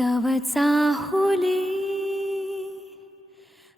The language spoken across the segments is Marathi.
तव चाहुले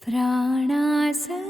प्राणासये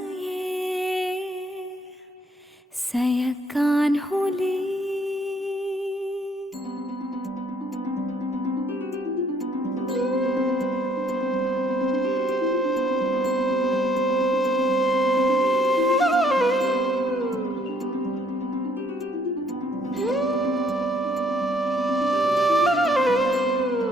सयकान्हुले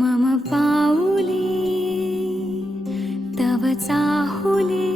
मम पाऊले तव चाहुले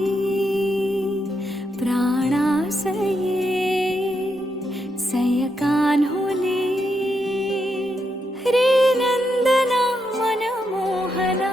प्राणासये सयकान्हुले रे नंदना मनमोहना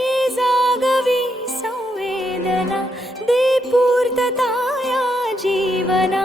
ये जागवी संवेदना दे पूर्तता या जीवना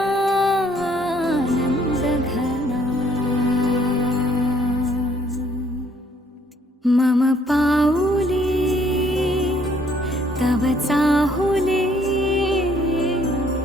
मम पाऊले तव चाहुले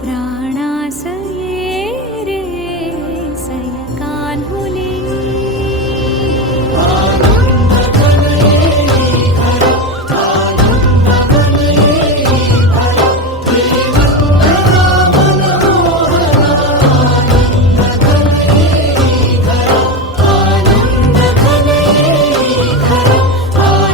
प्राणासये रे सयकान्हुले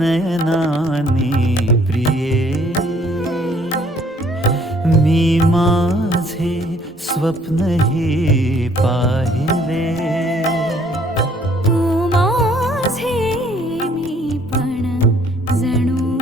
नयनानी प्रिये मी माझे स्वप्न हे पाहिले तू माझे मी पण जणू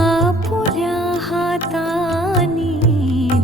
आपुल्या हातानी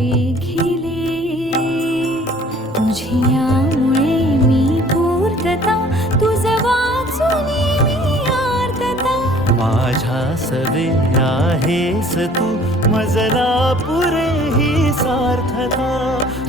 रेखिले तुझ्यामुळे मी पूर्तता तुझं वाचुनी मी आर्तता माझ्या सवे आहेस तू मजला पुरे ही सार्थता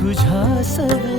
तुझ्या सवे